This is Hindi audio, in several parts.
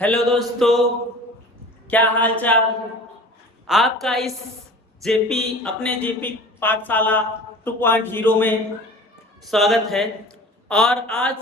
हेलो दोस्तों, क्या हाल चाल। आपका इस जेपी अपने जेपी पाठशाला 2.0 में स्वागत है। और आज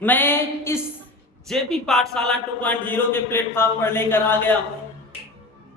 मैं इस जेपी पाठशाला 2.0 के प्लेटफॉर्म पर लेकर आ गया हूँ।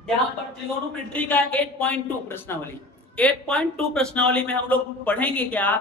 यहाँ पर ट्रिगोनोमेट्री का 8.2 प्रश्नावली 8.2 प्रश्नावली में हम लोग पढ़ेंगे क्या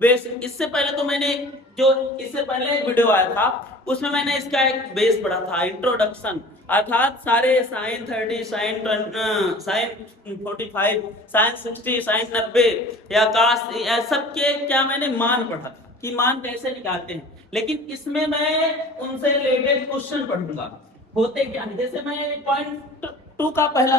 बेस। इससे पहले तो मैंने जो इससे पहले एक वीडियो आया था उसमें मैंने इसका एक बेस पढ़ा था, इंट्रोडक्शन, अर्थात सारे साइन 30, साइन 45, साइन 60, साइन 90 या कास या सबके क्या मैंने मान पढ़ा था कि मान कैसे निकालते हैं। लेकिन इसमें मैं उनसे रिलेटेड क्वेश्चन पढ़ूंगा। होते क्या है, जैसे मैं पॉइंट 2 का पहला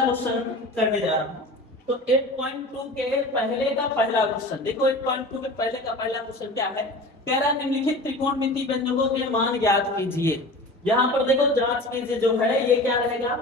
क्वेश्चन करने जा रहा हूँ। तो 8.2 के पहले का पहला क्वेश्चन देखो। 8.2 के पहले का पहला क्वेश्चन क्या है, कह रहा निम्नलिखित त्रिकोणमितीय व्यंजकों के मान ज्ञात कीजिए। यहाँ पर देखो जांच कीजिए जो है ये क्या रहेगा,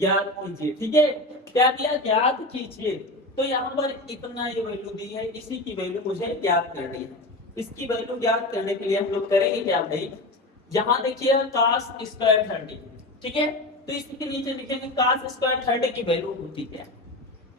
ज्ञात कीजिए। ठीक है, क्या दिया, ज्ञात कीजिए। तो यहाँ पर इतना ये वैल्यू दी है, इसी की वैल्यू मुझे ज्ञात करनी है। इसकी वैल्यू ज्ञात करने के लिए हम लोग करेंगे क्या भाई, यहाँ देखिए कास स्क्वायर 30, ठीक है। तो इसके नीचे लिखेंगे कास स्क्वायर 30 की वैल्यू होती क्या है।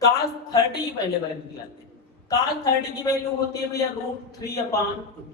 कास 30 की पहले वैल्यू निकालते हैं। कास 30 की वैल्यू होती है भैया √3/2।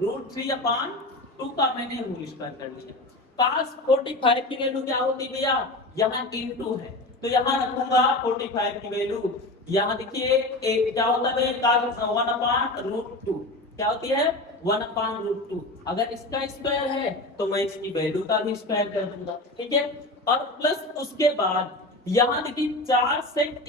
√3/2 का मैंने होल स्क्वायर कर दिया। कास 45 की वैल्यू क्या होती है भैया, यहाँ इनटू है तो यहाँ रखूंगा 45 की वैल्यू। यहाँ देखिए क्या होता है कास 1/√2 क्या होती है 1/√2। अगर इसका स्क्वायर है तो मैं इसकी वैल्यू का भी स्क्वायर कर दूंगा, ठीक है। और प्लस उसके बाद यहाँ देखिए 4 सेक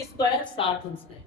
स्क्वायर 60 अंश है।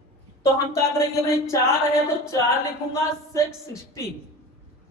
तो हम क्या करेंगे भाई, 4 है तो 4 लिखूंगा सेक 60।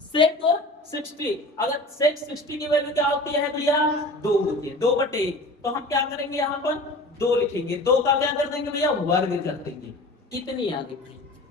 सेक 60, अगर सेक 60 की वैल्यू क्या होती है भैया 2 होती है, 2/1। तो हम क्या करेंगे यहाँ पर 2 लिखेंगे, 2 का क्या कर देंगे भैया वर्ग कर देंगे। इतनी आगे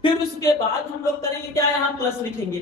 फिर उसके बाद हम लोग करेंगे क्या, यहाँ प्लस लिखेंगे।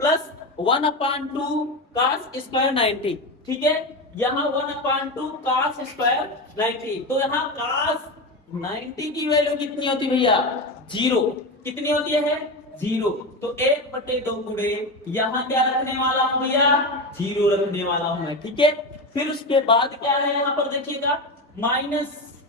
प्लस 1/2 कास स्क्वायर 90, ठीक है। यहाँ 1/2 कास स्क्वायर 90। तो यहाँ कास 90 की वैल्यू कितनी होती है भैया, 0। कितनी होती है 0। तो 1/2 गुणे यहाँ क्या रखने वाला हूं भैया, 0 रखने वाला हूं मैं, ठीक है। फिर उसके बाद क्या है यहाँ पर देखिएगा माइनस,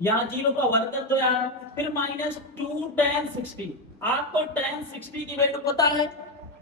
यहाँ 0 का वर्ग कर दो यार। फिर -2 tan 60। आपको tan 60 की वैल्यू पता है,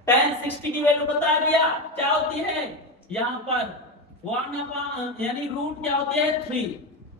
tan 60 की वैल्यू पता है भैया क्या होती है, यहाँ पर 1 यानी रूट क्या होती है 3।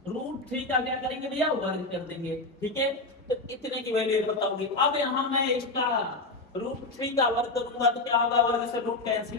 √3 का क्या करेंगे भैया वर्ग कर देंगे, ठीक है। तो इतने की वैल्यू पता होगी। अब यहाँ मैं इसका √3 का वर्ग करूंगा तो क्या होगा, वर्ग से रूट कैंसिल,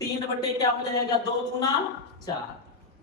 3 क्या हो जाएगा 2 गुना 4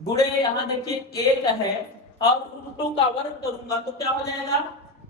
गुणे यहाँ देखिए 1 है और √2 का वर्ग करूंगा तो क्या हो जाएगा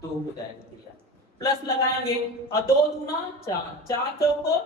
2 हो जाएगा भैया। प्लस लगाएंगे और 2 गुना 4, 4 चौको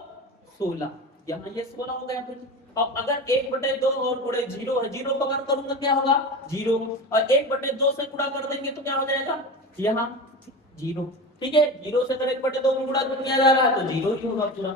16, यहाँ ये 16 हो गया। फिर अब अगर 1/2 और गुणे 0 है, 0 का वर्ग करूंगा क्या होगा 0, और 1/2 से गुणा कर देंगे तो क्या हो जाएगा यहाँ 0, ठीक है। 0 से अगर 1/2 में गुणा किया जा रहा है तो 0 ही होगा पूरा।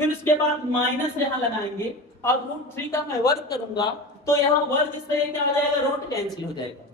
फिर उसके बाद माइनस यहाँ लगाएंगे और √3 का मैं वर्ग करूंगा तो यहाँ वर्ग से क्या हो जाएगा, रूट कैंसिल हो जाएगा।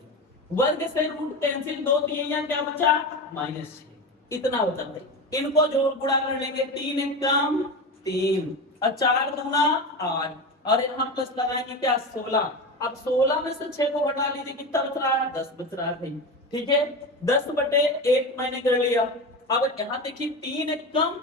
वर्ग से रूट कैंसिल, 2 3 क्या बचा -6, इतना बचा भाई। इनको जोड़ गुणा कर लेंगे, 3 1 कम 3 और 4 दूना 8 और यहाँ प्लस लगाएंगे क्या 16। अब 16 में से 6 को घटा लीजिए, कितना बच रहा है 10 बच रहा है भाई, ठीक है। 10/1 मैंने कर लिया। अब यहाँ देखिए 3 1 कम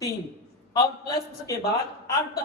3 और प्लस उसके बाद 8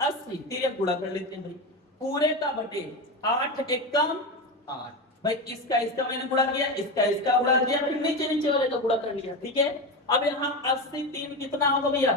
80, 3 गुणा कर लेते हैं भाई, पूरे का बटे 8 1 कम 8 भाई। इसका इसका मैंने गुणा किया, इसका इसका गुणा किया, फिर नीचे नीचे वाले का गुणा कर लिया, ठीक है। अब यहाँ 80 3 कितना होगा भैया,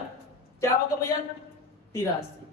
क्या होगा भैया 83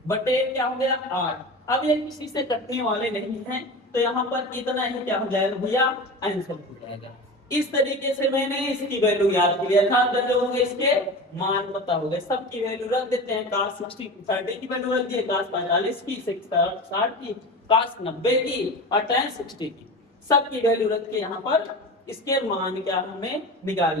बटे क्या हो गया 8। अब ये किसी से कटने वाले नहीं हैं तो यहाँ पर इतना ही क्या हो जाएगा भैया आंसर हो जाएगा। इस तरीके से मैंने इसकी वैल्यू याद कर लिया था। अगर जो होंगे इसके मान पता हो गए, सबकी वैल्यू रख देते हैं। काश 30 की वैल्यू रख दिए, काश 45 की, 60 की, काश 90 की और tan 60 की, सबकी वैल्यू रख के यहाँ पर इसके मान क्या हमें निकाल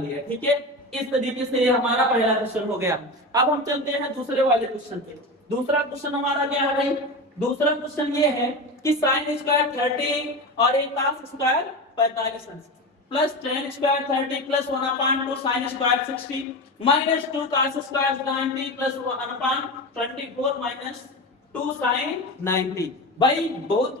लिया, ठीक है। इस तरीके से हमारा पहला क्वेश्चन हो गया। अब हम चलते हैं दूसरे वाले क्वेश्चन पे। दूसरा क्वेश्चन हमारा क्या है भाई, दूसरा क्वेश्चन ये है कि साइन स्क्वायर 30 और एक कास स्क्वायर 45 अंश plus tan square 30 plus 1/2 sin square 60 minus 2 cos square 90 plus 1/24 minus 2 sine 90। भाई बहुत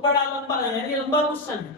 बड़ा लंबा है, यानी लंबा क्वेश्चन है,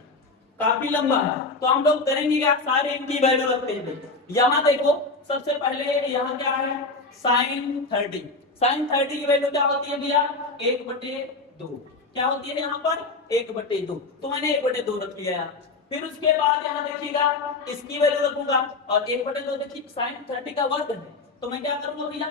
काफी लंबा है। तो हम लोग करेंगे क्या, सारे इनकी वैल्यू रखते हैं। यहाँ देखो सबसे पहले यहाँ क्या है, साइन 30। साइन 30 की वैल्यू क्या होती है भैया, 1/2। क्या होती है यहाँ पर, 1/2। तो मैंने 1/2 रख लिया यहाँ। फिर उसके बाद यहाँ देखिएगा इसकी वैल्यू रखूंगा, और 1/2 देखिए साइन 30 का वर्ग है, तो मैं क्या करूंगा भैया,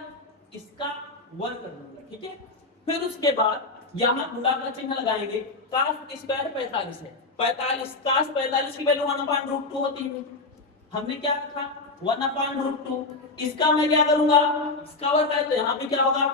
इसका वर्ग कर दूंगा, ठीक है। फिर उसके बाद यहाँ गुणा का चिन्ह लगाएंगे, काश स्क्वायर 45 है, 45 काश 45 की वैल्यू 1/√2 होती है। हमने क्या रखा 1/√2। इसका मैं क्या करूंगा, इसका वर्ग है तो यहाँ भी क्या होगा,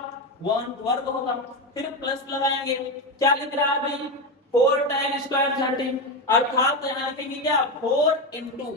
1 वर्ग होगा। फिर प्लस लगाएंगे, क्या लिख रहा है भाई, 4 tan स्क्वायर 30, अर्थात यहाँ लिखेंगे क्या 4 इंटू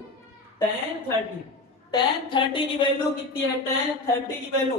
tan 30। tan 30 की वैल्यू कितनी है, tan 30 की वैल्यू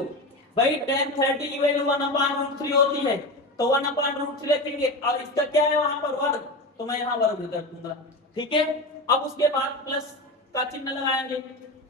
भाई tan 30 की वैल्यू 1/√3 होती है, तो 1/√3 लिखेंगे, और इसका क्या है वहां पर वर्ग, तो मैं यहाँ वर्ग कर दूंगा, ठीक है। अब उसके बाद प्लस का चिन्ह लगाएंगे,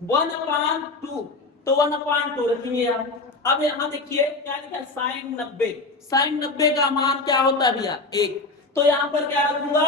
1/2, तो 1/2 रखेंगे यहाँ। अब यहाँ देखिए क्या लिखा है, साइन 90। साइन 90 का मान क्या होता है भैया, 1, तो यहाँ पर क्या रखूंगा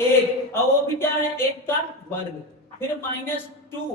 1, और वो भी क्या है 1 का वर्ग। फिर -2,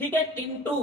ठीक है, into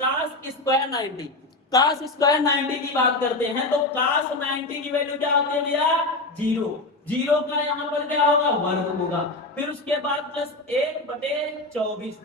cos square 90। Cos square 90 की बात करते हैं, तो कास 90 की वैल्यू क्या होती है भैया, 0। 0 का यहाँ पर क्या होगा, वर्ग होगा। फिर उसके बाद प्लस 1/24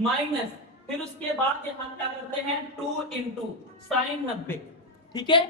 माइनस, फिर उसके बाद यहाँ क्या करते हैं 2 इंटू साइन 90, ठीक है।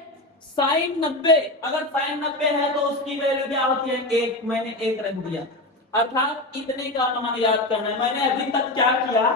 साइन 90, अगर साइन 90 है तो उसकी वैल्यू क्या होती है, 1, मैंने 1 रख दिया, अर्थात इतने का मान याद करना है। मैंने अभी तक क्या किया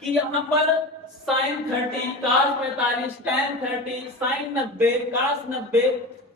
कि यहाँ पर साइन 30, कास 45, tan 30, साइन 90, कास 90,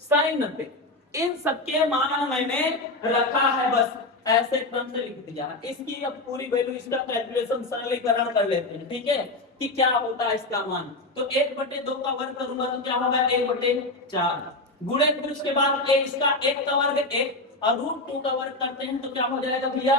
साइन 90, इन सबके मान मैंने रखा है, बस ऐसे क्रम से लिख दिया। इसकी अब पूरी वैल्यू, इसका कैलकुलेशन सरलीकरण कर लेते हैं, ठीक है, कि क्या होता है इसका मान। तो 1/2 का वर्ग करूंगा तो क्या होगा 1/4 गुणे, फिर उसके बाद इसका 1 का वर्ग 1, और √2 का वर्ग करते हैं तो क्या हो जाएगा भैया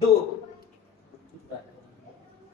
2,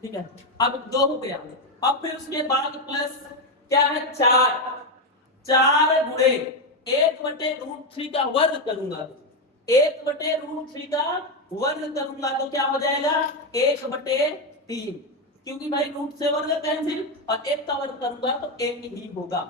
ठीक है। अब 2 हो गया। अब फिर उसके बाद प्लस क्या है 4 गुणे 1/√3 का वर्ग करूंगा, 1/√3 का वर्ग करूंगा तो क्या हो जाएगा 1/3, क्योंकि भाई रूट से वर्ग कैंसिल, और 1 का वर्ग करूंगा तो 1 ही होगा।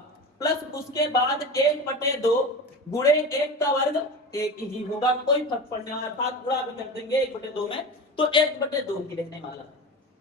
प्लस उसके बाद 1/2 गुणे 1 का वर्ग 1 ही होगा, कोई फर्क पड़ने वाला, अर्थात गुणा भी कर देंगे 1/2 में तो 1/2 ही रहने वाला,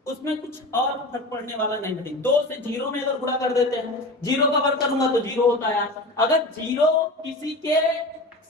उसमें कुछ और फर्क पड़ने वाला नहीं है। 2 से 0 में अगर गुणा कर देते हैं, 0 का वर्ग करूंगा तो 0 होता है, अगर 0 किसी के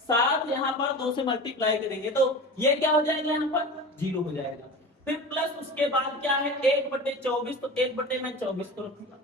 साथ यहाँ पर 2 से मल्टीप्लाई करेंगे तो ये क्या हो जाएगा, यहाँ पर 0 हो जाएगा। फिर प्लस उसके बाद क्या है 1/24, तो 1/24 को रखूंगा,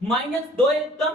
माइनस 2 1 कम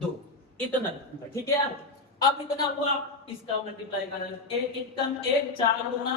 2, इतना रखूंगा, ठीक है यार। अब इतना हुआ, इसका मल्टीप्लाई कर 1 1 कम 1, 4 गुना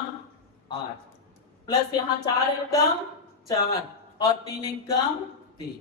8, प्लस यहाँ 4 1 कम 4, और 3 1 कम 3,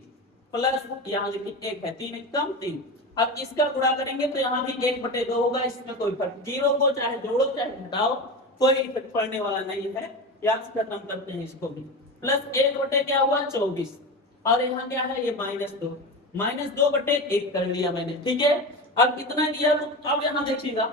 प्लस यहाँ देखिए 1 है, 3 1 कम 3। अब इसका गुणा करेंगे तो यहाँ भी 1/2 होगा, इसमें कोई फर्क, 0 को चाहे जोड़ो चाहे घटाओ कोई इफेक्ट पड़ने वाला नहीं है, याद से खत्म करते हैं इसको भी। प्लस 1 क्या हुआ 24, और यहाँ क्या है ये -2, -2/1 कर लिया मैंने, ठीक है। अब इतना किया तो अब यहाँ देखिएगा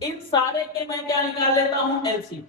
इन सारे के मैं क्या निकाल लेता हूँ एलसीएम।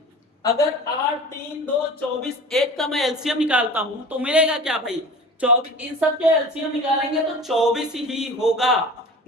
अगर 8 3 2 24 1 का मैं एलसीएम निकालता हूं तो मिलेगा क्या भाई 24, इन सब के एलसीएम निकालेंगे तो 24 ही होगा।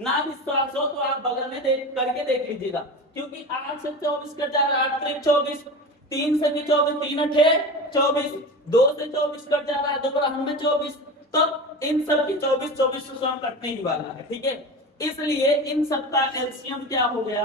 ना विश्वास हो तो आप बगल में देख करके देख लीजिएगा, क्योंकि 8 से 24 कट जाएगा, 8 3 24, 3 से भी 24, 3 8 24, 2 से 24 कट जा रहा है, 2 पर में 24, तो इन सब की 24 24 से कटने ही वाला है, ठीक है। इसलिए इन सब का एलसीएम क्या हो गया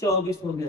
24 हो गया।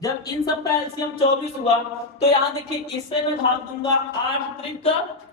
जब इन सब का एलसीएम 24 हुआ तो यहाँ देखिए इससे मैं भाग दूंगा 8 त्रिक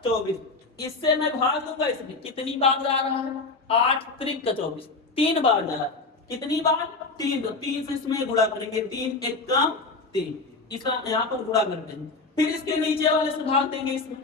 24, इससे मैं भाग दूंगा, इसमें कितनी बार जा रहा है 8 त्रिक 24, 3 बार जा रहा है, कितनी बार 3, तो 3 से इसमें गुणा करेंगे, 3 1 कम 3, इसका यहाँ पर गुणा करते हैं। फिर इसके नीचे वाले से भाग देंगे, इसमें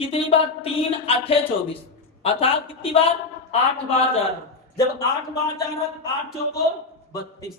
कितनी बार 3 8 24, अर्थात कितनी बार 8 बार जा रहा है। जब 8 बार जा रहा है 8 चौको 32,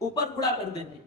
ऊपर गुणा कर देते हैं,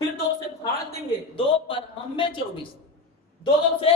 फिर 2 से भाग देंगे, 2 पर हम में 24, 2 से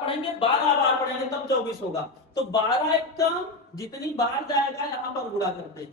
पढ़ेंगे 12 बार पढ़ेंगे तब 24 होगा, तो 12 एक कम जितनी बार जाएगा यहाँ पर गुणा करते हैं,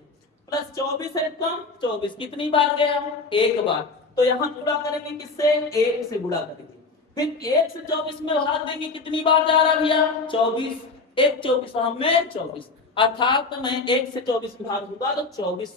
प्लस 24 है कम 24 कितनी बार गया एक बार, तो यहाँ गुणा करेंगे किससे एक से गुणा करेंगे, फिर एक से 24 में भाग देंगे कितनी बार जा रहा भैया 24, एक 24 में 24, अर्थात मैं एक से 24 में भाग दूंगा तो 24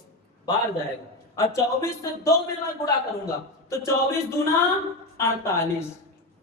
बार जाएगा, और 24 से 2 में मैं गुणा करूंगा तो 24 दूना 48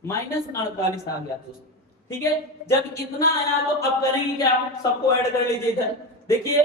माइनस 48 आ गया दोस्तों। ठीक है, जब इतना आया तो अब करेंगे क्या, सबको ऐड कर लीजिए इधर, देखिए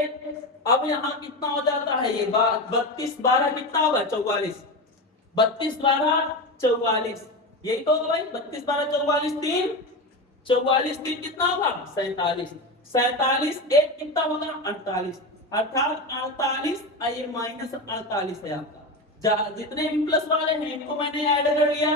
अब यहाँ कितना हो जाता है ये 32 12 कितना होगा 44, 32 12 44, यही तो होगा भाई 32 12 44 3, 44 3 कितना होगा 47, 47 एक कितना होगा 48, अर्थात 48 ये माइनस 48 है आपका, जितने भी प्लस वाले हैं इनको मैंने ऐड कर लिया,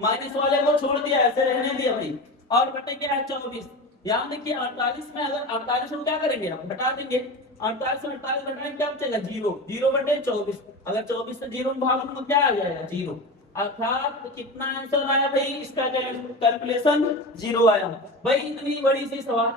माइनस वाले को छोड़ दिया ऐसे रहने दिया भाई, और बटे क्या है 24, यहाँ देखिए 48 में अगर 48 को क्या करेंगे आप घटा देंगे, 48 से 48 घटाएंगे क्या बचेगा 0, 0 बटे 24, अगर 24 से 0 में भाग तो क्या आ जाएगा 0, अर्थात कितना आंसर आया भाई इसका कैलकुलेशन 0 आया भाई, इतनी बड़ी सी सवाल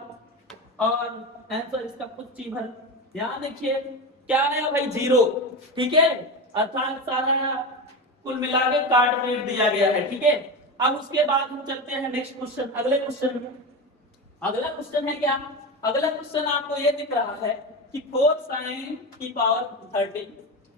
और आंसर इसका कुछ ही भर, यहाँ देखिए क्या आया भाई 0, ठीक है, अर्थात सारा कुल मिला के काट पीट दिया गया है। ठीक है, अब उसके बाद हम चलते हैं नेक्स्ट क्वेश्चन, अगले क्वेश्चन में। अगला क्वेश्चन है क्या, अगला क्वेश्चन आपको ये दिख रहा है कि 4 sin की पावर 30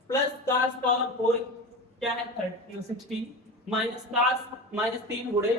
प्लस cos पावर 4 क्या है 60 माइनस cos माइनस 3 गुणे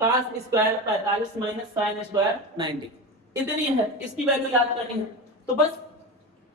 cos square 45 minus sin square 90, इतनी है, इसकी वैल्यू याद करनी है, तो बस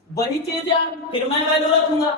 वही चीज यार फिर मैं वैल्यू रखूंगा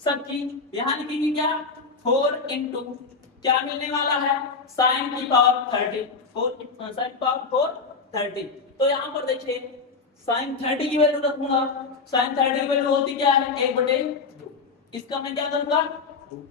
सबकी, यहाँ लिखेंगे क्या 4 इंटू क्या मिलने वाला है साइन की पावर 30, 4 साइन पावर 30, तो यहाँ पर देखिए साइन 30 की वैल्यू रखूंगा, साइन 30 की वैल्यू होती क्या है 1/2, इसका मैं क्या करूंगा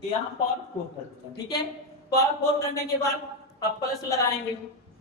यहाँ पावर 4 कर दूंगा। ठीक है, पावर 4 करने के बाद अब प्लस लगाएंगे,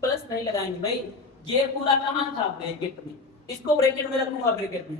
प्लस नहीं लगाएंगे भाई, ये पूरा कहाँ था ब्रैकेट में, इसको ब्रैकेट में रखूंगा ब्रैकेट में,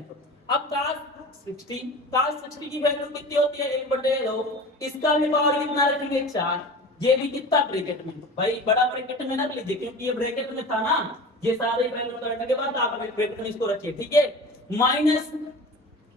अब cos 60 की वैल्यू कितनी होती है 1/2, इसका भी पावर कितना रखेंगे 4, ये भी कितना ब्रैकेट में भाई बड़ा ब्रैकेट में रख लीजिए क्योंकि ये ब्रैकेट में था ना, ये सारे वैल्यू करने के बाद आप ब्रैकेट में इसको रखिए। ठीक है, माइनस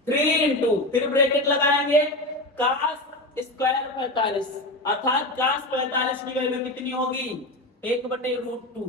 3 इंटू फिर ब्रैकेट लगाएंगे cos स्क्वायर 45, अर्थात cos 45 की वैल्यू कितनी होगी 1/√2,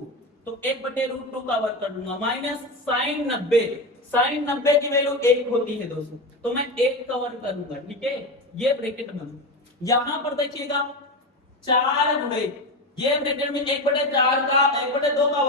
तो 1/√2 का वर्ग कर दूंगा, माइनस साइन 90, साइन 90 की वैल्यू 1 होती है दोस्तों, तो मैं 1 का वर्ग करूंगा। ठीक है, ये ब्रैकेट में, यहां पर देखिएगा 4 गुणे ये ब्रैकेट में 1/4 का 1/2 का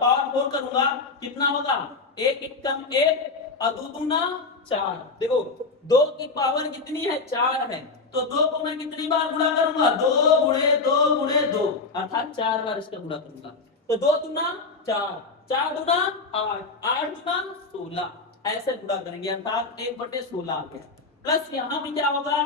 पावर 4 करूंगा, कितना होगा 1 एकम 1 और 2 दूना 4, देखो 2 की पावर कितनी है 4 है, तो 2 को मैं कितनी बार गुणा करूंगा 2 गुणे 2 गुणे 2, अर्थात 4 बार इसका गुणा करूंगा, तो 2 दूना 4, 4 दूना 8, 8 दूना 16, ऐसे गुणा करेंगे, अर्थात 1/16 आ गया, प्लस यहाँ भी क्या होगा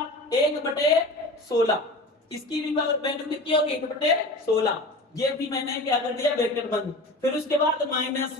1/16, इसकी भी वैल्यू कितनी होगी 1/16, ये भी मैंने क्या कर दिया ब्रैकेट बंद, फिर उसके बाद माइनस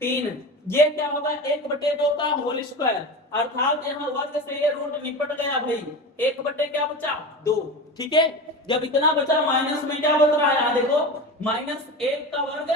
3, ये क्या होगा 1/2 का होल स्क्वायर, अर्थात यहाँ वर्ग से ये रूट निपट गया भाई, 1 क्या बचा 2। ठीक है, जब इतना बचा माइनस में क्या बच रहा है यहाँ देखो -1 का वर्ग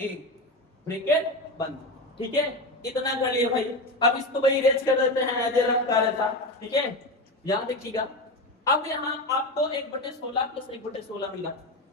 1, ब्रैकेट बंद। ठीक है, इतना कर लिए भाई, अब इसको भाई इरेज कर देते हैं, एज ए रफ कार्य था। ठीक है, यहाँ देखिएगा, अब यहाँ आपको 1/16 प्लस 1/16 मिला,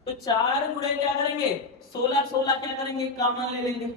तो 4 गुणे क्या करेंगे 16, 16 क्या करेंगे कॉमन ले लेंगे,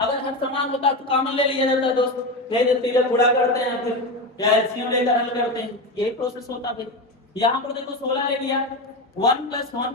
अगर हर समान होता तो कॉमन ले लिया जाता है दोस्त, नहीं सीधे गुणा करते हैं फिर या एलसीएम लेकर हल करते हैं, यही प्रोसेस होता है। यहाँ पर देखो 16 ले लिया, 1 + 1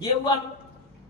ये हुआ,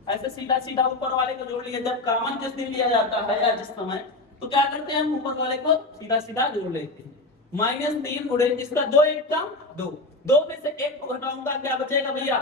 ऐसे सीधा सीधा ऊपर वाले को जोड़ लिया, जब कॉमन जिस दिन लिया जाता है या जिस समय तो क्या करते हैं हम ऊपर वाले को सीधा सीधा जोड़ लेते हैं, -3 गुणे इसका 2 1 का 2, 2 में से 1 को घटाऊंगा क्या बचेगा भैया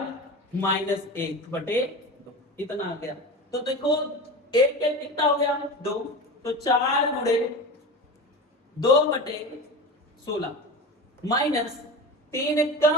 -1/2, इतना आ गया, तो देखो 1 कितना हो गया 2, तो 4 गुणे 2/16 माइनस 3 1 का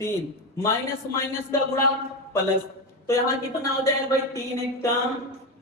3, माइनस माइनस का गुणा प्लस, तो यहाँ कितना हो जाएगा भाई 3 1 का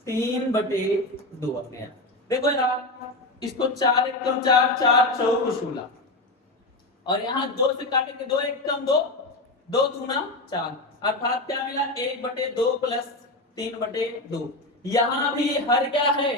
3/2 आ गया। देखो यार इसको 4 1 कम 4, 4 चौक 16, और यहाँ 2 से काटेंगे 2 1 कम 2, 2 दूना 4, अर्थात क्या मिला 1/2 प्लस 3/2, यहाँ भी हर क्या है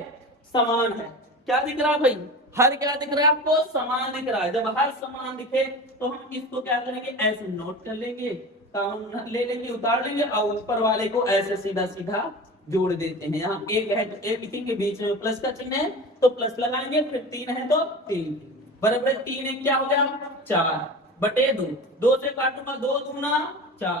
समान है, क्या दिख रहा है भाई हर क्या दिख रहा है आपको, समान दिख रहा है। जब हर समान दिखे तो हम इसको क्या करेंगे, ऐसे नोट कर लेंगे, कॉमन ले लेंगे, उतार लेंगे और ऊपर वाले को ऐसे सीधा सीधा जोड़ देते हैं। यहाँ एक है तो एक इसी के बीच में प्लस का चिन्ह है तो प्लस लगाएंगे, फिर 3 है तो 3 बराबर 3 एक क्या हो गया 4 बटे 2, 2 से काटूंगा 2 दूना 4,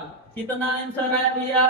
कितना आंसर आया भैया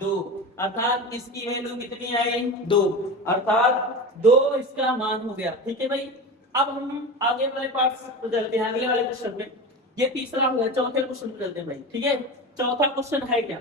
2, अर्थात इसकी वैल्यू कितनी आई 2, अर्थात 2 इसका मान हो गया। ठीक है भाई, अब हम आगे वाले पार्ट पे चलते हैं, अगले वाले क्वेश्चन में। ये तीसरा हुआ, चौथे क्वेश्चन पे चलते हैं भाई। ठीक है, चौथा क्वेश्चन है क्या,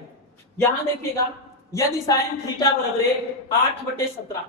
यहाँ देखिएगा, यदि साइन थीटा बराबर है 8/17,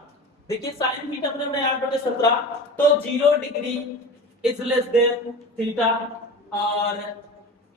देखिए साइन थीटा बराबर है 8/17 तो 0 degree is less than theta, और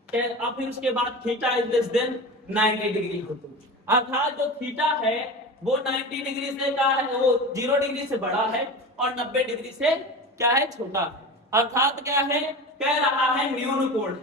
फिर उसके बाद theta is less than 90 degree होता है। अर्थात जो थीटा है वो 90 डिग्री से क्या है, वो 0 डिग्री से बड़ा है और 90 डिग्री से क्या है, छोटा है। अर्थात क्या है, कह रहा है न्यून कोण है।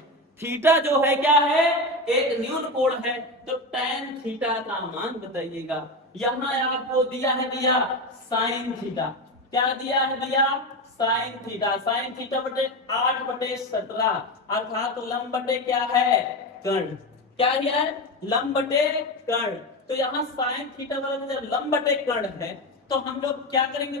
थीटा जो है क्या है, एक न्यून कोण है, तो tan थीटा का मान बताइएगा। यहाँ आपको दिया है भैया साइन थीटा, क्या दिया है भैया साइन थीटा, साइन थीटा बटे 8/17, अर्थात लंब बटे क्या है कर्ण, क्या दिया है लंब बटे कर्ण। तो यहाँ साइन थीटा बराबर जब लंब बटे कर्ण है तो हम लोग क्या करेंगे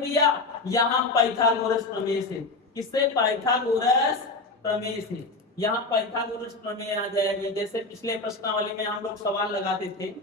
भैया, यहाँ पाइथागोरस प्रमेय से, किससे पाइथागोरस प्रमेय से, यहाँ पाइथागोरस प्रमेय आ जाएगी। जैसे पिछले प्रश्नावली में हम लोग सवाल लगाते थे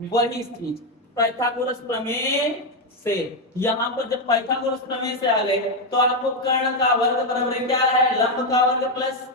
वही चीज, पाइथागोरस प्रमेय से। यहाँ पर जब पाइथागोरस प्रमेय से आ गए तो आपको कर्ण का वर्ग बराबर क्या है, लंब का वर्ग प्लस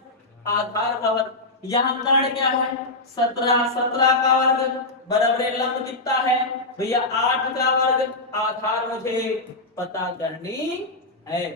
आधार का वर्ग। यहाँ कर्ण क्या है 17, 17 का वर्ग बराबर लंब कितना है भैया 8 का वर्ग, आधार मुझे पता करनी है।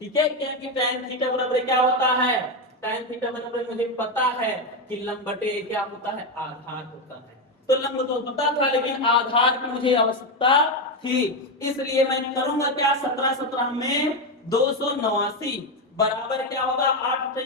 ठीक है, क्योंकि tan थीटा बराबर क्या होता है, tan थीटा बराबर मुझे पता है कि लंब बटे क्या होता है, आधार होता है। तो लंब तो पता था लेकिन आधार की मुझे आवश्यकता थी, इसलिए मैं करूंगा क्या, 17 17 में 289 बराबर क्या होगा 8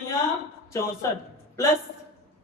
64 प्लस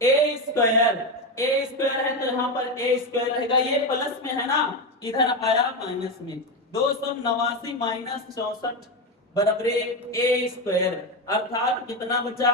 ए स्क्वायर, ए स्क्वायर है तो यहाँ पर ए स्क्वायर रहेगा, ये प्लस में है ना, इधर आया माइनस में, 289 माइनस 64 बराबर ए स्क्वायर, अर्थात कितना बचा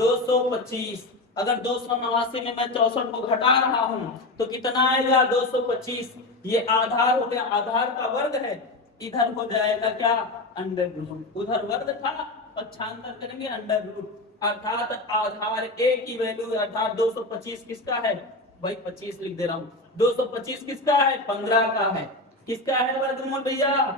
225। अगर 289 में मैं 64 को घटा रहा हूं तो कितना आएगा 225, ये आधार हो गया, आधार का वर्ग है, इधर हो जाएगा क्या अंडर रूट, उधर वर्ग था पक्षांतर करेंगे अंडर रूट, अर्थात आधार ए की वैल्यू अर्थात 225 किसका है भाई 25 लिख दे रहा हूँ, 225 किसका है 15 का है, किसका है वर्गमूल भैया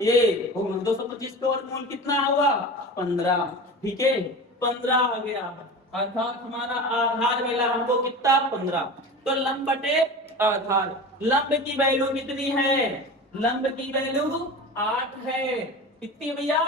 ये 225 का वर्गमूल कितना हुआ 15। ठीक है 15 आ गया, अर्थात हमारा आधार मिला हमको कितना 15। तो लंब बटे आधार, लंब की वैल्यू कितनी है, लंब की वैल्यू 8 है, कितनी भैया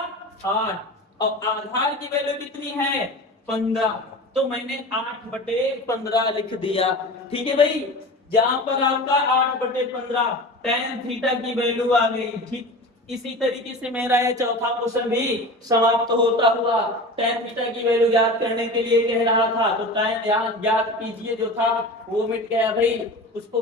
8, और आधार की वैल्यू कितनी है 15, तो मैंने 8/15 लिख दिया। ठीक है भाई, जहां पर आपका 8/15 tan थीटा की वैल्यू आ गई। ठीक इसी तरीके से मेरा ये चौथा क्वेश्चन भी समाप्त होता हुआ, tan थीटा की वैल्यू ज्ञात करने के लिए कह रहा था, तो tan यहाँ ज्ञात कीजिए जो था वो मिट गया भाई, उसको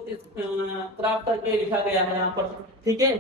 प्राप्त करके लिखा गया है यहाँ पर। ठीक है,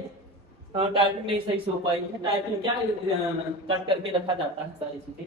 टाइपिंग नहीं सही से हो पाई है, टाइपिंग क्या कट करके रखा जाता है सारी चीजें।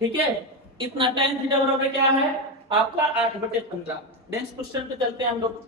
ठीक है, इतना tan थीटा बराबर क्या है आपका 8/15। नेक्स्ट क्वेश्चन पे चलते हैं हम लोग,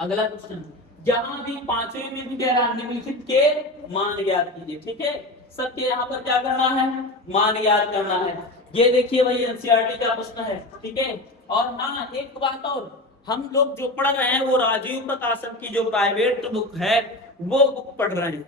अगला क्वेश्चन, जहां भी पांचवें में भी कह रहा है निम्नलिखित के मान ज्ञात कीजिए। ठीक है, सबके यहाँ पर क्या करना है मान ज्ञात करना है। ये देखिए भाई एनसीईआरटी का प्रश्न है। ठीक है, और हाँ एक बात और, हम लोग जो पढ़ रहे हैं वो राजीव प्रकाशन की जो प्राइवेट बुक है वो बुक पढ़ रहे हैं।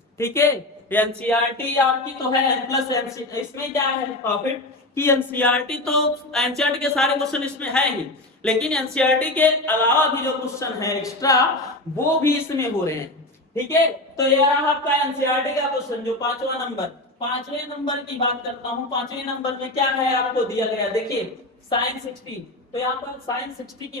ठीक है, एनसीईआरटी आपकी तो है प्लस एनसीईआरटी, इसमें क्या है प्रॉफिट कि एनसीईआरटी तो एनसीईआरटी के सारे क्वेश्चन इसमें है ही, लेकिन एनसीईआरटी के अलावा भी जो क्वेश्चन है एक्स्ट्रा वो भी इसमें हो रहे हैं। ठीक है, तो यह आपका एनसीईआरटी का क्वेश्चन जो 5वां नंबर, 5वें नंबर की बात करता हूं। 5वें नंबर में क्या है आपको दिया गया, देखिए sin 60, तो यहाँ पर sin 60 की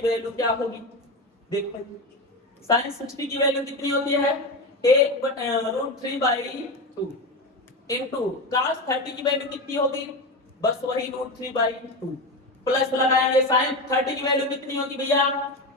वैल्यू क्या होगी, देखो sin 60 की वैल्यू कितनी होती है 1√3/2 इंटू cos 30 की वैल्यू कितनी होगी बस वही √3/2 प्लस लगाएंगे sin 30 की वैल्यू कितनी होगी भैया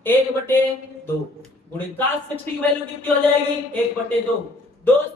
1/2 गुणे cos 60 की वैल्यू कितनी हो जाएगी 1/2। दोस्त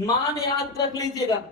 मान याद रख लीजिएगा,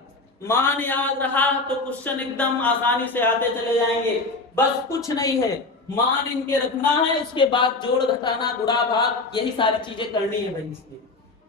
मान याद रहा तो क्वेश्चन एकदम आसानी से आते चले जाएंगे। बस कुछ नहीं है, मान इनके रखना है, उसके बाद जोड़ घटाना गुणा भाग यही सारी चीजें करनी है भाई इसमें।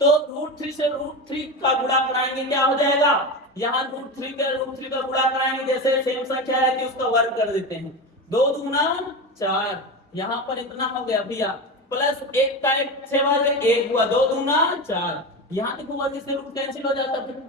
तो √3 से √3 का गुणा कराएंगे क्या हो जाएगा, यहाँ √3 का गुणा कराएंगे, जैसे सेम संख्या है कि उसका वर्ग कर देते हैं, 2 दूना 4, यहाँ पर इतना हो गया भैया, प्लस 1 का 1 सेवा 1 हुआ, 2 दूना 4, यहाँ देखो वर्ग से रूट कैंसिल हो जाता है,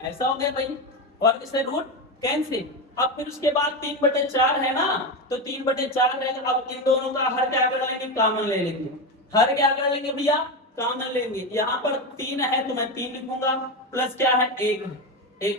ऐसा हो गया भाई, वर्ग से रूट कैंसिल। अब फिर उसके बाद 3/4 है ना, तो 3/4 रहेगा। अब इन दोनों का हर क्या कर लेंगे, कॉमन ले लेंगे, हर क्या कर लेंगे भैया, कॉमन लेंगे। यहाँ पर 3 है तो मैं 3 लिखूंगा, प्लस क्या है 1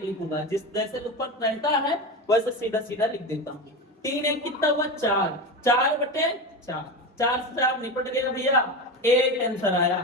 लिखूंगा, जिस जैसे ऊपर रहता है वैसे सीधा सीधा लिख देता हूँ। 3 1 कितना हुआ 4, 4/4, 4 से 4 निपट गया भैया, 1 आंसर आया।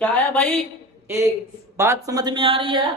क्या आया भाई, 1। बात समझ में आ रही है,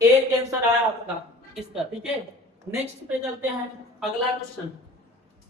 1 आंसर आया आपका इसका, ठीक है। नेक्स्ट पे चलते हैं, अगला क्वेश्चन,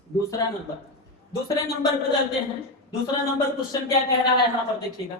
दूसरा नंबर पे चलते हैं। दूसरा नंबर क्वेश्चन क्या कह रहा है, यहाँ पर देखिएगा,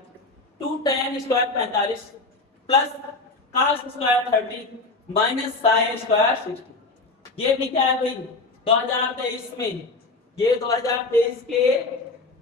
2 tan square 45 plus cos square 30 minus sin square 60। ये भी क्या है भाई 2023 में, ये 2023 के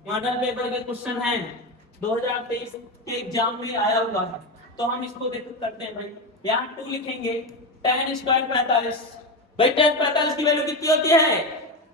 मॉडल पेपर के क्वेश्चन हैं, 2023 के एग्जाम में आया हुआ है। तो हम इसको देख करते हैं भाई, यहाँ 2 लिखेंगे, tan स्क्वायर 45, भाई tan 45 की वैल्यू कितनी होती है,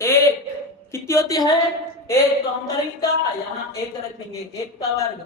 1, कितनी होती है 1, तो हम करेंगे क्या, यहाँ 1 रखेंगे, 1 का वर्ग,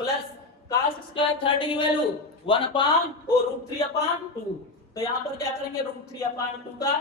प्लस cos स्क्वायर 30 की वैल्यू 1/√3/2, तो यहाँ पर क्या करेंगे √3/2 का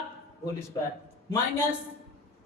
whole square, minus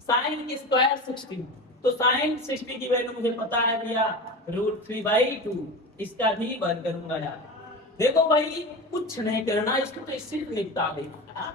sin square 60, तो sin 60 की वैल्यू मुझे पता है भैया √3/2, इसका भी वर्ग करूंगा यार। देखो भाई कुछ नहीं करना, इसको तो इससे निपटा देना,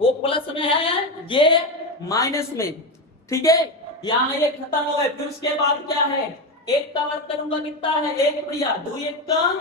वो प्लस में है ये माइनस में, ठीक है, यहाँ ये खत्म हो गए। फिर उसके बाद क्या है, 1 का वर्ग करूंगा, कितना है 1 भैया, 2 1 का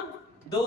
2,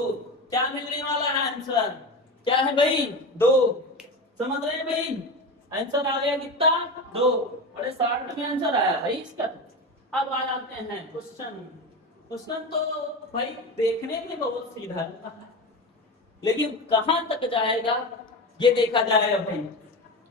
क्या मिलने वाला है आंसर, क्या है भाई 2, समझ रहे हैं भाई, आंसर आ गया कितना 2, बड़े शॉर्ट में आंसर आया भाई इसका। अब आ जाते हैं क्वेश्चन तो भाई देखने में बहुत सीधा है, लेकिन कहां तक जाएगा ये देखा जाएगा भाई।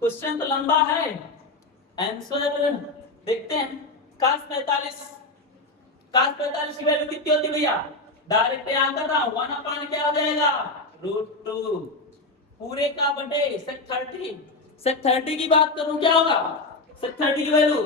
क्वेश्चन तो लंबा है, आंसर देखते हैं। cos 45 की वैल्यू कितनी होती है भैया, डायरेक्ट याद कर रहा हूं, 1/, क्या हो जाएगा √2 पूरे का बटे sec30 की बात करूं क्या होगा, sec30 की वैल्यू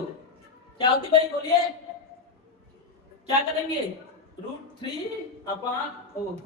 क्या होती भाई बोलिए, क्या करेंगे √3/4,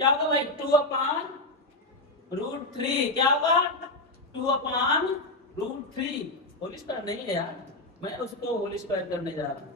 क्या होगा भाई 2/√3, क्या होगा 2/√3, होल स्क्वायर नहीं है यार, मैं उसको होल स्क्वायर करने जा रहा हूँ,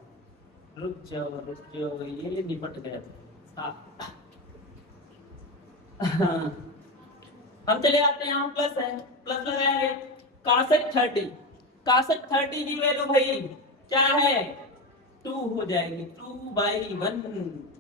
रुक जाओ ये निपट गया। हम चले आते हैं, यहाँ प्लस है, प्लस लगाएंगे, cos 30 की वैल्यू भाई क्या है 2 हो जाएगी, 2/1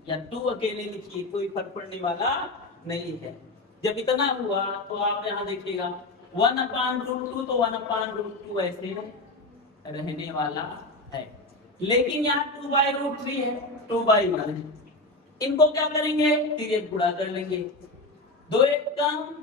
या 2 अकेले लिखिए, कोई फर्क पड़ने वाला नहीं है। जब इतना हुआ तो आप यहाँ देखिएगा 1/√2, तो 1/√2 ऐसे रहने वाला है, लेकिन यहाँ 2/√3 है, 2/1 है, इनको क्या करेंगे तिर्यक गुणा कर लेंगे, 2 1 कम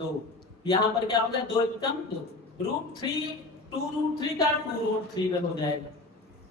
2, यहाँ पर क्या हो जाए 2 1 कम 2, √3 2√3 का 2√3 में हो जाएगा,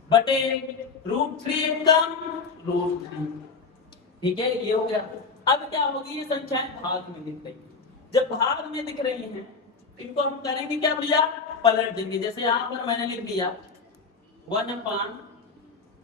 बटे √3 कम √3, ठीक है, ये हो गया। अब क्या होगी, ये संख्याएं भाग में दिख रही, जब भाग में दिख रही हैं इनको हम करेंगे क्या भैया, पलट देंगे। जैसे यहाँ पर मैंने लिख दिया 1/,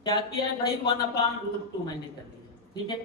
क्या किया है भाई 1/√2 मैंने कर दिया, ठीक है,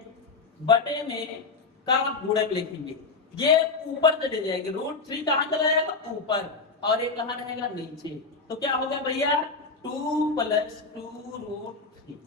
बटे में का गुणक लिखेंगे, ये ऊपर चले जाएंगे, √3 कहाँ चला जाएगा ऊपर, और ये कहाँ रहेगा नीचे, तो क्या होगा भैया 2 + 2√3,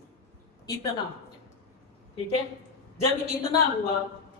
इतना, ठीक है। जब इतना हुआ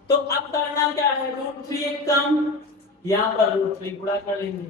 तो अब करना क्या है, √3 कम, यहाँ पर √3 गुणा कर लेंगे,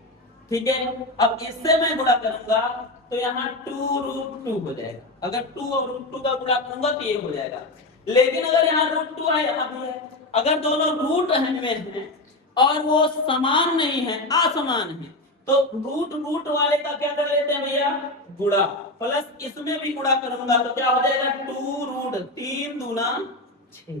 ठीक है। अब इससे मैं गुणा करूंगा तो यहाँ 2√2 हो जाएगा, अगर 2 और √2 का गुणा करूंगा तो ये हो जाएगा, लेकिन अगर यहाँ √2 है यहाँ भी है, अगर दोनों रूट हैं और वो समान नहीं है, असमान है, तो रूट वाले का क्या कर लेते हैं भैया गुणा, प्लस इसमें भी गुणा करूंगा तो क्या हो जाएगा 2√3 दूना 6,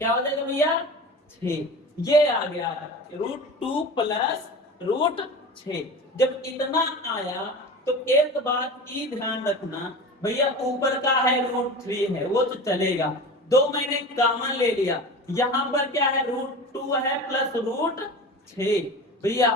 क्या हो जाएगा भैया 6, ये आ गया √2 प्लस √6। जब इतना आया तो एक बात की ध्यान रखना भैया, ऊपर का है √3 है वो तो चलेगा, दो मैंने कॉमन ले लिया, यहाँ पर क्या है √2 है प्लस √6 भैया।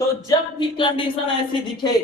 तो जब भी कंडीशन ऐसी दिखे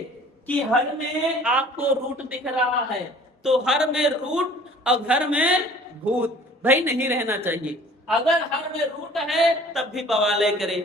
कि हर में आपको रूट दिख रहा है तो हर में रूट और घर में भूत भाई नहीं रहना चाहिए। अगर हर में रूट है तब भी बवाले करे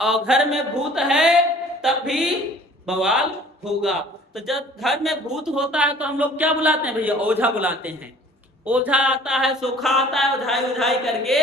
और घर में भूत है तब भी बवाल होगा। तो जब घर में भूत होता है तो हम लोग क्या बुलाते हैं भैया, ओझा बुलाते हैं। ओझा आता है, सोखा आता है, उझाई उझाई करके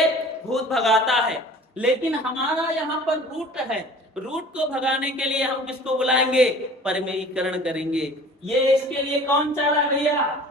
भूत भगाता है। लेकिन हमारा यहाँ पर रूट है, रूट को भगाने के लिए हम किसको बुलाएंगे, परमेयीकरण करेंगे। ये इसके लिए कौन चाह रहा है भैया,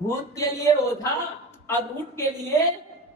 भूत के लिए ओझा और रूट के लिए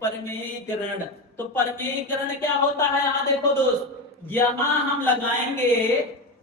परमेयीकरण। तो परमेयीकरण क्या होता है, यहाँ देखो दोस्त, यहाँ हम लगाएंगे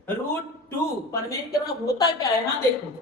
√2। परमेयीकरण होता क्या है, यहाँ देखो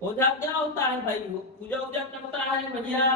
ओझा क्या होता है भाई, वो पूजा उजा करता है भैया,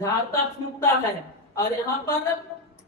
धारता फूकता है, और यहाँ पर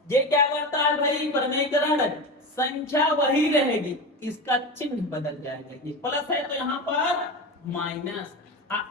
ये क्या करता है भाई, परमेयीकरण संख्या वही रहेगी, इसका चिन्ह बदल जाएगा, ये प्लस है तो यहाँ पर माइनस,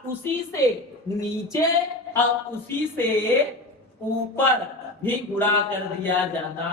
उसी से नीचे और उसी से ऊपर भी गुणा कर दिया जाता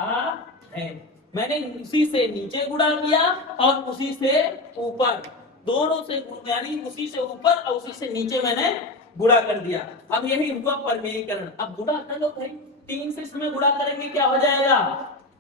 है। मैंने उसी से नीचे गुणा किया और उसी से ऊपर, दोनों से यानी उसी से ऊपर और उसी से नीचे मैंने गुणा कर दिया। अब यही हुआ परमेयीकरण। अब गुणा कर लो भाई, 3 से इसमें गुणा करेंगे क्या हो जाएगा,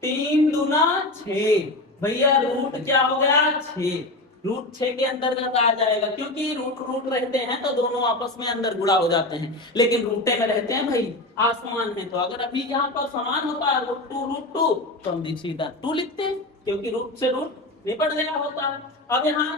3 दूना 6 भैया, रूट क्या हो गया 6, √6 के अंतर्गत आ जाएगा, क्योंकि रूट रूट रहते हैं तो दोनों आपस में अंदर गुणा हो जाते हैं, लेकिन रूटे में रहते हैं भाई आसमान में। तो अगर अभी यहाँ पर समान होता है √2 तो हम सीधा 2 लिखते हैं, क्योंकि रूट से रूट निपट गया होता है। अब यहाँ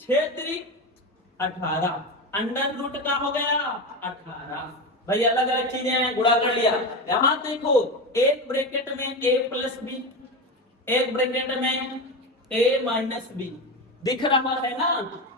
6 त्रिक 18, अंडर रूट का हो गया 18 भाई, अलग अलग चीजें हैं, गुणा कर लिया। यहाँ देखो एक ब्रैकेट में a प्लस बी, एक ब्रैकेट में a माइनस बी दिख रहा है ना।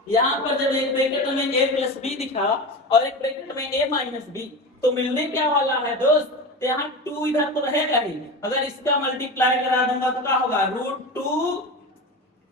यहाँ पर जब एक ब्रैकेट में a प्लस बी दिखा और एक ब्रैकेट में a माइनस बी, तो मिलने क्या वाला है दोस्त, तो यहाँ 2 इधर तो रहेगा ही, अगर इसका मल्टीप्लाई करा दूंगा तो क्या होगा, √2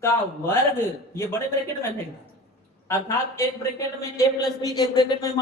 का वर्ग, ये बड़े ब्रैकेट में रहेगा, अर्थात एक ब्रैकेट में a प्लस बी, एक ब्रैकेट में a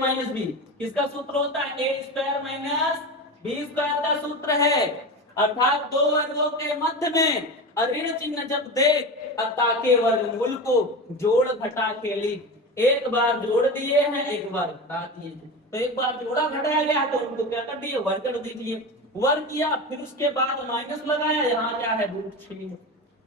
माइनस बी, इसका सूत्र होता है a square minus b square का सूत्र है, अर्थात दो वर्गों के मध्य में ऋण चिन्ह जब देख ताके वर्गमूल को जोड़ घटा के लिख, एक बार जोड़ दिए हैं एक बार घटा दिए हैं, तो एक बार जोड़ा घटाया गया तो उनको क्या कर दिए, वर्ग कर दीजिए, वर्ग किया, फिर उसके बाद माइनस लगाया, यहाँ क्या है √6,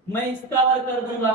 मैं इसका वर्ग कर दूंगा,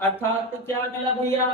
अर्थात तो क्या मिला भैया,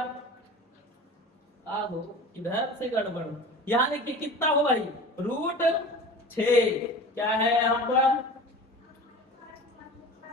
आहो इधर से गड़बड़, यहाँ देखिए कितना हो भाई, √6 क्या है यहाँ पर,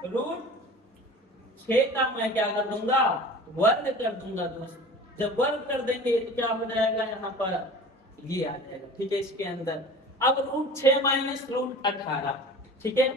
√6 का मैं क्या कर दूंगा, वर्ग कर दूंगा दोस्त। जब वर्ग कर देंगे तो क्या हो जाएगा, यहाँ पर ये आ जाएगा, ठीक है। इसके अंदर अब √6 माइनस √18, ठीक है,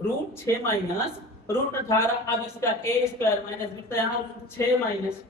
√6 माइनस √18, अब इसका a स्क्वायर माइनस b, तो यहाँ √6 माइनस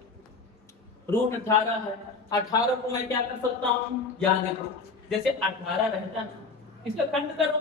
√18 है, 18 को मैं क्या कर सकता हूँ, यहाँ देखो जैसे 18 रहता ना, इसका खंड करो,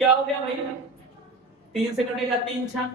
क्या हो गया भाई, 3 से कटेगा 3 6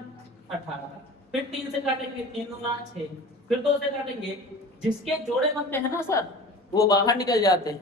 18, फिर 3 से काटेंगे 3 दूना 6, फिर 2 से काटेंगे, जिसके जोड़े बनते हैं ना सर वो बाहर निकल जाते हैं,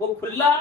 वो खुला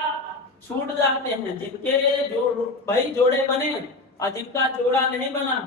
छूट जाते हैं, जिनके जो भाई जोड़े बने और जिनका जोड़ा नहीं बना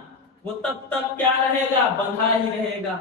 वो तब तक क्या रहेगा, बंधा ही रहेगा।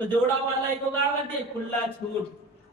तो जोड़ा वाला को क्या करते हैं, खुला छूट,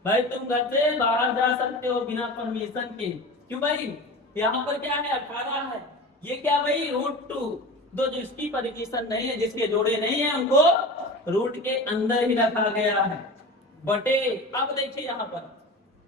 भाई तुम घर से बाहर जा सकते हो बिना परमिशन के, क्यों भाई, यहाँ पर क्या है 18 है, ये क्या भाई √2, दो जिसकी परमिशन नहीं है, जिसके जोड़े नहीं है उनको रूट के अंदर ही रखा गया है बटे। अब देखिए यहाँ पर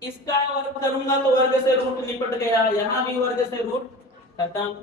इसका वर्ग करूंगा तो वर्ग से रूट निपट गया, यहाँ भी वर्ग से रूट खत्म,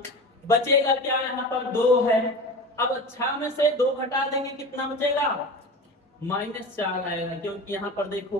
बचेगा क्या, यहाँ पर 2 है, अब 6 में से 2 घटा देंगे कितना बचेगा, -4 आएगा, क्योंकि यहाँ पर देखो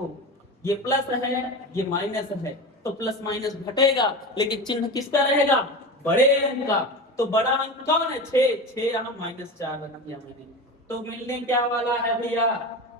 ये प्लस है ये माइनस है, तो प्लस माइनस घटेगा, लेकिन चिन्ह किसका रहेगा, बड़े अंक का, तो बड़ा अंक कौन है 6, यहाँ -4 रख दिया मैंने, तो मिलने क्या वाला है भैया,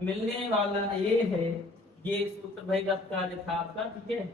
मिलने वाला ये है, ये सूत्र भाई का कार्य था आपका, ठीक है,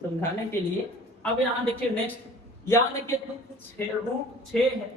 समझाने के लिए। अब यहाँ देखिए नेक्स्ट, यहाँ देखिए √6 है,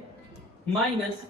माइनस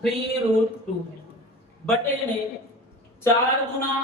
3√2 है, बटे में 4 गुना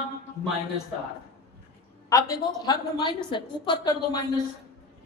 -4। अब देखो हर में माइनस है, ऊपर कर दो माइनस।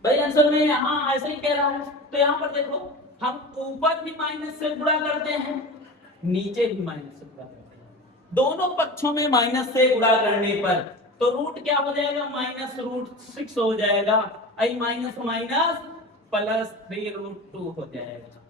भाई आंसर में यहाँ ऐसे ही कह रहा है, तो यहाँ पर देखो हम ऊपर भी माइनस से गुणा करते हैं, नीचे भी माइनस से गुणा करते हैं, दोनों पक्षों में माइनस से गुणा करने पर तो रूट क्या हो जाएगा, -√6 हो जाएगा। आई माइनस माइनस प्लस 3√2 हो जाएगा,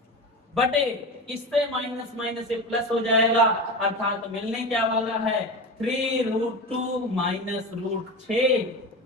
बटे इससे माइनस माइनस से प्लस हो जाएगा, अर्थात मिलने क्या वाला है 3√2 माइनस √6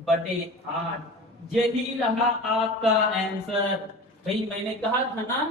बटे 8। यही रहा आपका आंसर। भाई मैंने कहा था ना,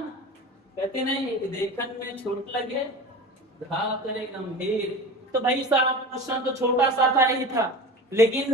कहते नहीं देखन में छोट लगे घा करे गंभीर। तो भाई साहब क्वेश्चन तो छोटा सा था ही था, लेकिन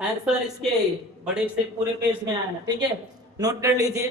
आंसर इसके बड़े से पूरे पेज में आया। ठीक है, नोट कर लीजिए।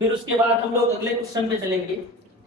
फिर उसके बाद हम लोग अगले क्वेश्चन पे चलेंगे।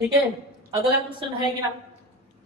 ठीक है, अगला क्वेश्चन है क्या,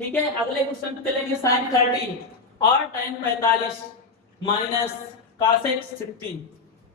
ठीक है, अगले क्वेश्चन पे चलेंगे sin 30 और tan 45 माइनस cosec 60।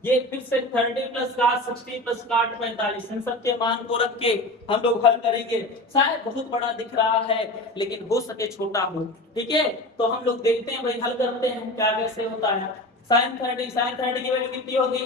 ये फिर से 30 प्लस cos 60 प्लस cot 45 इन सब के मान को रख के हम लोग हल करेंगे। शायद बहुत बड़ा दिख रहा है, लेकिन हो सके छोटा हो। ठीक है, तो हम लोग देखते हैं भाई, हल करते हैं क्या कैसे होता है। sin 30 की वैल्यू कितनी होगी,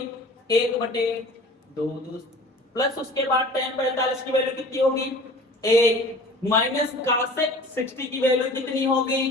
1/2 प्लस उसके बाद tan 45 की वैल्यू कितनी होगी, 1 माइनस cosec 60 की वैल्यू कितनी होगी,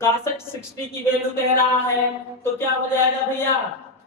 cosec 60 की वैल्यू कह रहा है तो क्या हो जाएगा भैया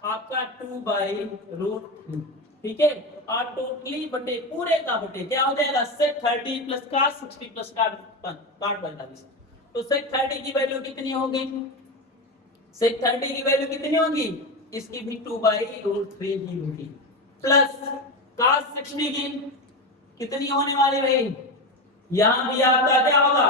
आपका 2/√3। ठीक है, और टोटली बटे पूरे का बटे क्या हो जाएगा sec 30 plus cos 60 plus cot 45। तो sec 30 की वैल्यू कितनी होगी, sec 30 की वैल्यू कितनी होगी, इसकी भी 2/√3 ही होगी, प्लस cos 60 की कितनी होने वाली भाई, यहां भी आपका क्या होगा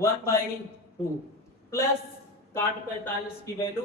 1/2 प्लस cot 45 की वैल्यू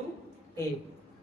1।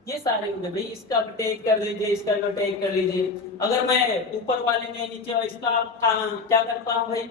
ये सारे हो गए भाई, इसका टेक कर लीजिए, इसका भी टेक कर लीजिए। अगर मैं ऊपर वाले में नीचे इसका क्या करता हूं भाई,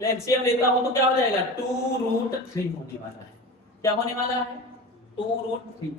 एलसीएम लेता हूं तो क्या हो जाएगा 2√3 होने वाला है। क्या होने वाला है 2√3।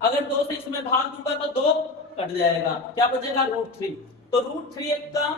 अगर 2 से इसमें भाग दूंगा तो 2 कट जाएगा, क्या बचेगा √3। तो √3 एक कम,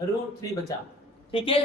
√3 बचा। ठीक है,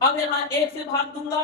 अब यहाँ 1 से भाग दूंगा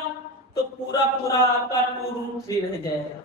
तो पूरा पूरा आपका 2√3 रह जाएगा।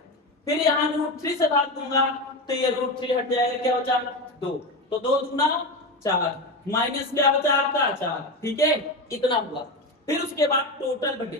फिर यहाँ √3 से भाग दूंगा तो ये √3 हट जाएगा, क्या बचा 2। तो 2 दूना 4 माइनस क्या बचा आपका 4। ठीक है, इतना हुआ। फिर उसके बाद टोटल बटे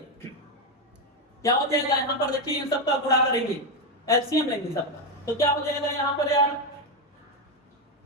क्या हो जाएगा, यहाँ पर देखिए इन सबका गुणा करेंगे, एलसीएम लेंगे सबका, तो क्या हो जाएगा यहाँ पर यार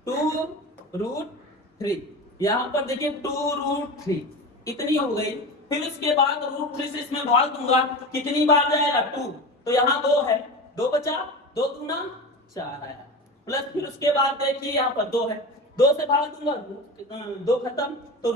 2√3, यहाँ पर देखिए 2√3 इतनी हो गई। फिर उसके बाद √3 से इसमें भाग दूंगा, कितनी बार जाएगा 2, तो यहाँ 2 है, 2 बचा, 2 दूना 4 आया, प्लस फिर उसके बाद देखिए यहाँ पर 2 है, 2 से भाग दूंगा 2 खत्म, तो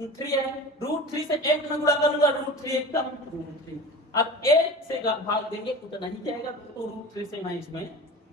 √3 है, √3 से 1 में गुणा करूंगा, √3 एक कम, √3। अब 1 से भाग देंगे उतना ही जाएगा, तो √3 से मैं इसमें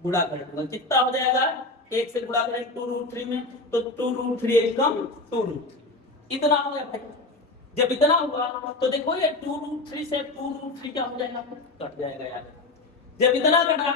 गुणा कर दूंगा, कितना हो जाएगा 1 से गुणा करेंगे 2√3 में, तो 2√3 एक कम 2√3 इतना हो गया भाई। जब इतना हुआ तो देखो ये 2√3 से 2√3 क्या हो जाएगा, कट जाएगा यार। जब इतना कटा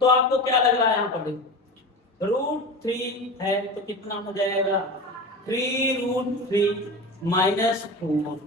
तो आपको क्या लग रहा है, यहाँ पर √3 है तो कितना हो जाएगा 3√3 माइनस 4।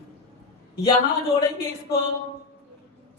यहां जोड़ेंगे इसको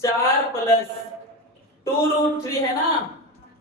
4 प्लस 2√3 है ना,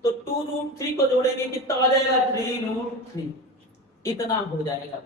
तो 2√3 को जोड़ेंगे कितना हो जाएगा 3√3 इतना हो जाएगा।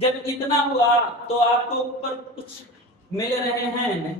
जब इतना हुआ तो आपको ऊपर कुछ मिल रहे हैं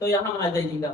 तो यहां आ जाइएगा।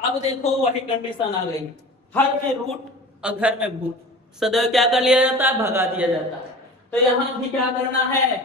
अब देखो वही कंडीशन आ गई, हर में रूट और घर में भूत, सदैव क्या कर लिया जाता है, भगा दिया जाता है। तो यहां भी क्या करना है,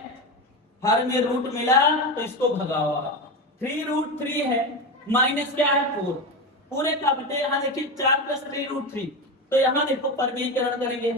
हर में रूट मिला तो इसको भगाओ। 3√3 है माइनस क्या है 4, पूरे का बटे यहाँ देखिए 4 प्लस 3√3, तो यहाँ देखो परिमीकरण करेंगे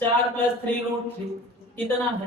4 प्लस 3√3 कितना है,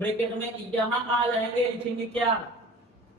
ब्रैकेट में यहाँ आ जाएंगे, लिखेंगे क्या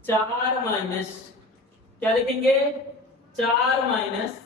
4 माइनस क्या लिखेंगे 4 माइनस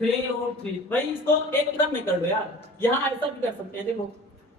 3√3। भाई इसको एक क्रम में कर लो यार, यहाँ ऐसा भी कर सकते हैं। देखो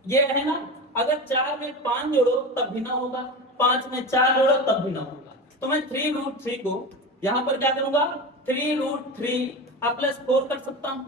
ये है ना, अगर 4 में 5 जोड़ो तब भी ना होगा, 5 में 4 जोड़ो तब भी ना होगा, तो मैं 3√3 को यहाँ पर क्या करूंगा 3√3 अब प्लस 4 कर सकता हूँ,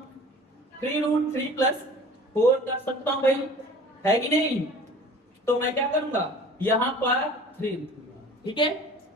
3√3 प्लस 4 कर सकता हूँ भाई, है कि नहीं। तो मैं क्या करूंगा यहाँ पर 3, ठीक है,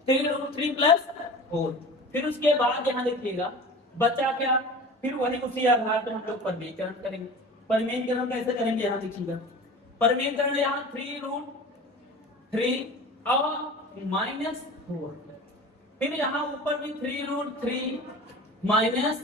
3√3 प्लस 4। फिर उसके बाद यहाँ देखिएगा बचा क्या, फिर वही उसी आधार पर हम लोग परिमेयकरण करेंगे। परिमेयकरण कैसे करेंगे, यहाँ देखिएगा परिमेयकरण, यहाँ 3√3 और -4, फिर यहाँ ऊपर भी 3√3 -4,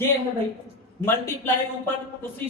ये है भाई मल्टीप्लाई ऊपर उसी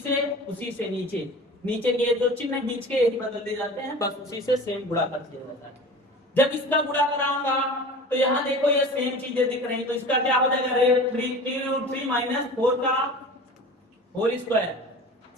से नीचे, नीचे के जो चिन्ह बीच के यही बदल दे जाते हैं, बस उसी से सेम गुणा कर दिया जाता है। जब इसका गुणा कराऊंगा तो यहाँ देखो ये सेम चीजें दिख रही, तो इसका क्या हो जाएगा, 3√3 -4 का होल स्क्वायर,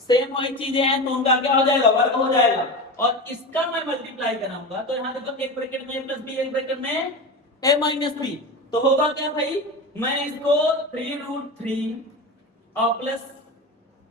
सेम वही चीजें हैं तो उनका क्या हो जाएगा, वर्ग हो जाएगा। और इसका मैं मल्टीप्लाई कराऊंगा तो यहाँ देखो एक ब्रैकेट में a + b, एक ब्रैकेट में a - b, तो होगा क्या भाई, मैं इसको 3√3 और प्लस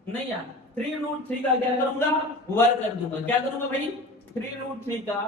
नहीं यार 3√3 का क्या करूंगा, वर्ग कर दूंगा। क्या करूंगा भाई, 3√3 का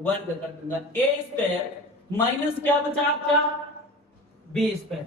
वर्ग कर दूंगा। a² माइनस क्या बचा आपका, b²,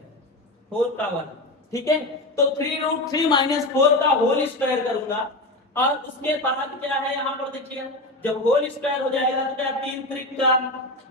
4 का वर्ग, ठीक है। तो 3√3 - 4 का होल स्क्वायर करूंगा, और उसके बाद क्या है यहाँ पर देखिए, जब होल स्क्वायर हो जाएगा तो क्या 3 त्रिक का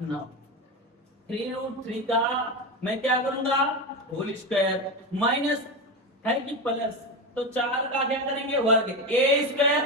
9, 3√3 का मैं क्या करूंगा, होल स्क्वायर, माइनस है कि प्लस, तो 4 का क्या करेंगे, वर्ग, a²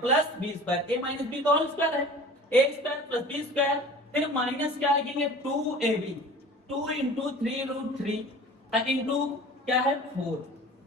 plus b², a - b का होल स्क्वायर है, a² प्लस b², फिर माइनस क्या लिखेंगे 2ab, 2 × 3√3 इंटू क्या है 4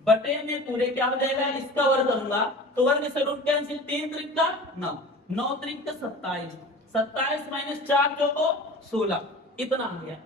बटे में पूरे क्या हो जाएगा, इसका वर्ग करूंगा तो वर्ग से रूट कैंसिल, 3 त्रिक का 9, 9 त्रिक का 27, 27 - 4 जो को 16, इतना आ गया।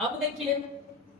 अब देखिए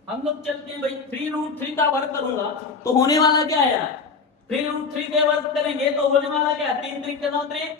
हम लोग चलते हैं भाई, 3√3 का वर्ग करूंगा तो होने वाला क्या है यार, 3√3 का वर्ग करेंगे तो होने वाला क्या है, 3 त्रिक का 9 त्रिक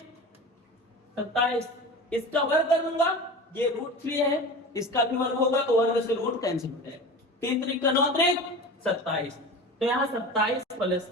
27, इसका वर्ग करूंगा, ये √3 है, इसका भी वर्ग होगा तो वर्ग से रूट कैंसिल हो जाएगा, 3 त्रिक का 9 त्रिक 27, तो यहाँ 27 प्लस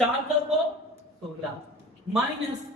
4 को 16 माइनस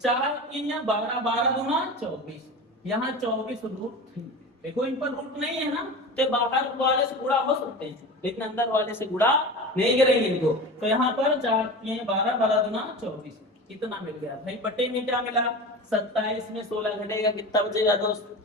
4 3 या 12, 12 दूना 24, यहाँ 24√3। देखो इन पर रूट नहीं है ना, तो बाहर वाले से गुणा हो सकते हैं लेकिन अंदर वाले से गुणा नहीं करेंगे इनको, तो यहाँ पर 4 3 12, 12 दूना 24, इतना मिल गया भाई। बटे में क्या मिला, 27 में 16 घटेगा, कितना बचेगा दोस्त,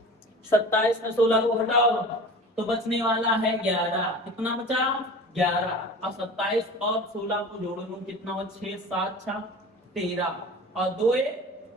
27 में 16 को घटाओ तो बचने वाला है 11, कितना बचा 11, और 27 और 16 को जोड़ लूं कितना हो, 6 7 6 13 और 2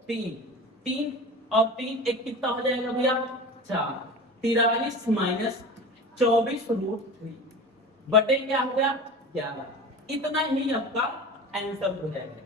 3, 3 और 3 एक कितना हो जाएगा भैया 4, 43 माइनस 24√3 बटे क्या हो गया 11, इतना ही आपका आंसर हो जाएगा,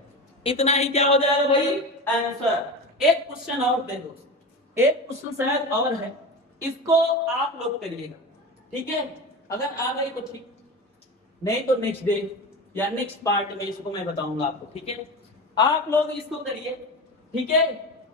इतना ही क्या हो जाएगा भाई आंसर। एक क्वेश्चन और दे दो, एक क्वेश्चन शायद और है, इसको आप लोग करिएगा, ठीक है, अगर आ गई तो ठीक, नहीं तो नेक्स्ट डे या नेक्स्ट पार्ट में इसको मैं बताऊंगा आपको, ठीक है। आप लोग इसको करिए, ठीक है,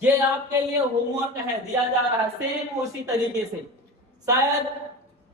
ये आपके लिए होमवर्क है, दिया जा रहा है सेम उसी तरीके से, शायद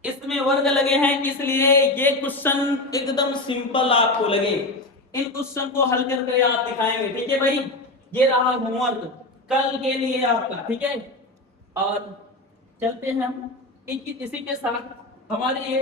इसमें वर्ग लगे हैं इसलिए ये क्वेश्चन एकदम सिंपल आपको लगे, इन क्वेश्चन को हल करके आप दिखाएंगे, ठीक है भाई। ये रहा होमवर्क कल के लिए आपका, ठीक है। और चलते हैं हम इसी के साथ हमारे ये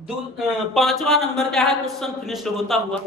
5वां नंबर का है क्वेश्चन फिनिश होता हुआ,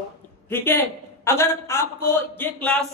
ठीक है। अगर आपको ये क्लास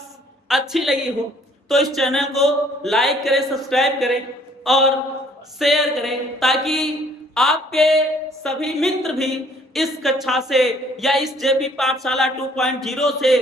अच्छी लगी हो तो इस चैनल को लाइक करें, सब्सक्राइब करें और शेयर करें, ताकि आपके सभी मित्र भी इस कक्षा से या इस जेपी पाठशाला 2.0 से